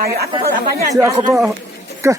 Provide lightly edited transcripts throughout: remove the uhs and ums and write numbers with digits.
Aku tahu apanya. Si ako pa. Ka.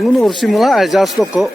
Ngunur simula adjust ko.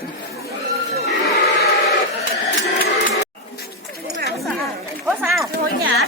Oh, saan? Punya.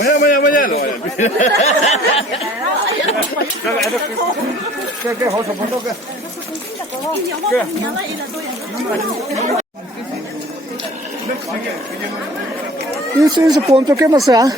Maya lo. Que hoso foto que. Isso ponto que mas ah.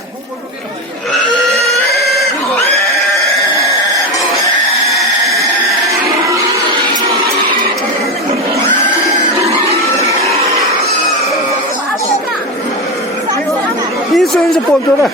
Isso ponto né.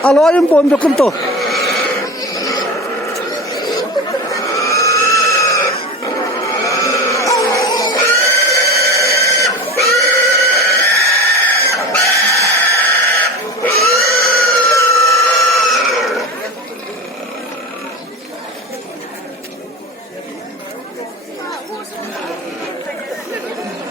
Alo yung ponto kanto.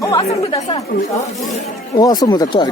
Oh, asam muda sa. Oh, asam muda to ay.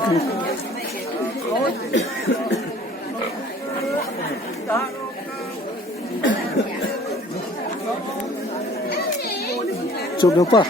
Coba pa.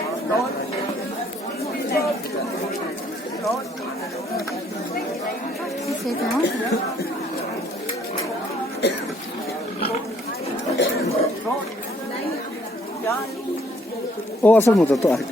Oh, asam muda to ay.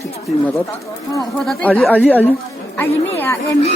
Cuci mata. Ali. Ali mi ya, emmi.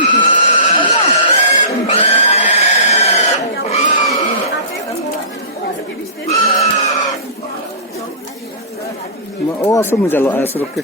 Oh, asam muda lo ay suruh ke.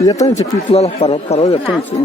Ya tan cepi pula lah para ya tan sih.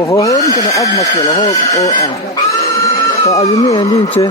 Oh, kita ab masalah. Oh. Aja ni ending ce.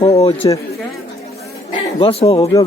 Oh ce. Bas ho biar.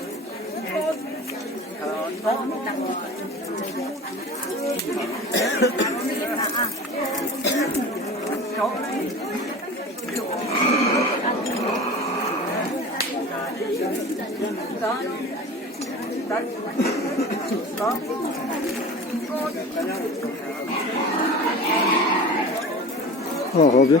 Oh, biar.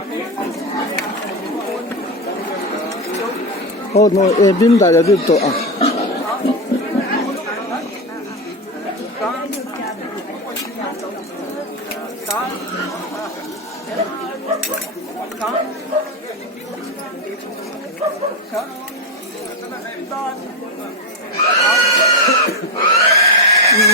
Oh no, bim dah jadi tu ah.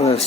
Yes.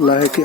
Lahir ke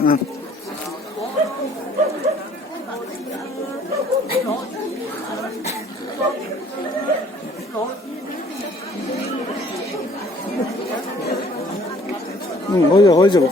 হৈ যাব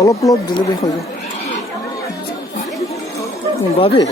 অলপ অলপ দিলে হৈ যাব ভাবি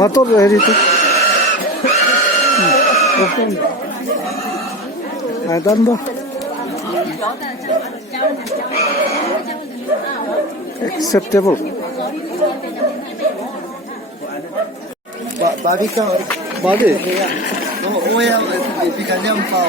মাতৰ হেৰিটো দাম দা acceptable Babi ka. Babi O ya bikanyam pa.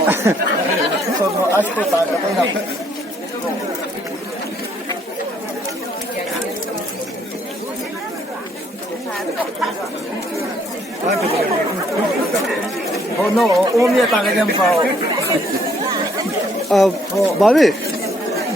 So no asko ta ka na. Oh no, o mi ta ka jam pa.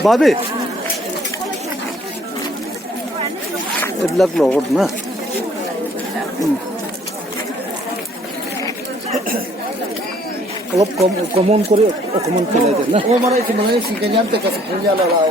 Babi এইবিলাক লগত না অলপ কমন কৰি অকমান পেলাই দে না O mara isi mara isi kanyam te ka punya la la.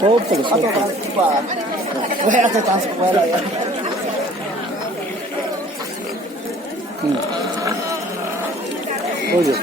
সব পেলাই সব Pa. Wah ate chance ko la ya. হৈ যাব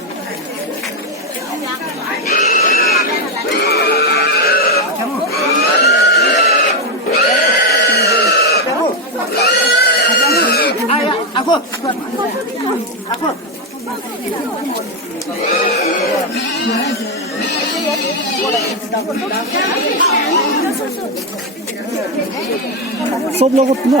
সব লগত না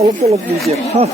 অলপ অলপ দি দিয়ে হা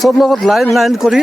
সব লগত লাইন লাইন কৰি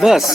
बस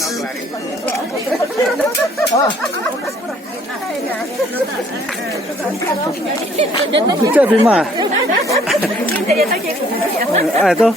kita bima itu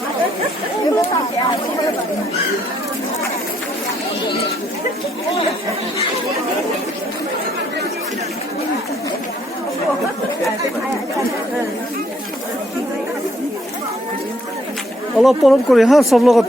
অলপ অলপ কৰি হা সব লগত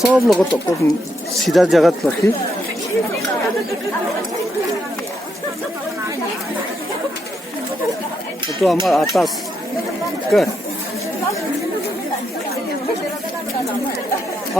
সব লগত সিধা জায়গাত রাখি এইটো আমাৰ আটাছ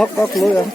আক লৈ আহ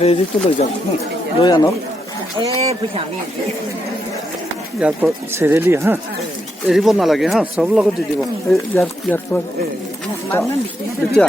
হেৰিটো লৈ যাম লৈ আনক ইয়াৰ পৰা চেৰেলি হা এৰিব নালাগে হা সব লগত দি দিব ইয়াৰ পৰা এতিয়া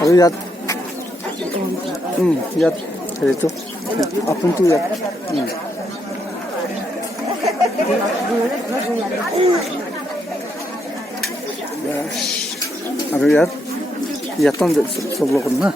আৰু ইয়াত হেৰিটো আপোনটো ইয়াত আৰু ইয়াত সব লগত না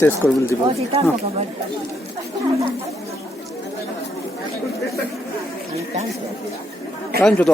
টেষ্ট কৰিবলৈ দিব টাইম টো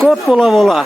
ক'ত পলা বলা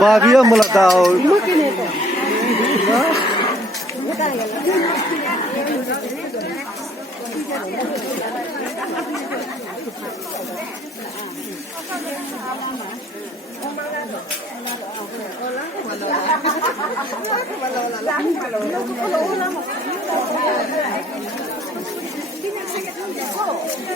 Babiya mula tao.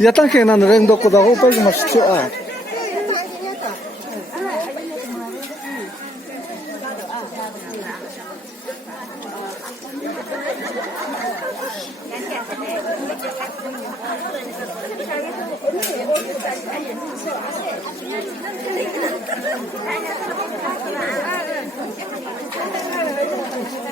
Yatan kenan reng doko da ho pa mas chu a.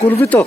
Kurbito.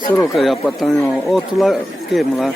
Soro kaya patang o tula ke mula.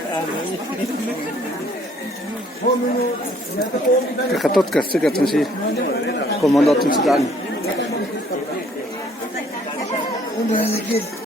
Kakatot kasi katong si komando atong sudan.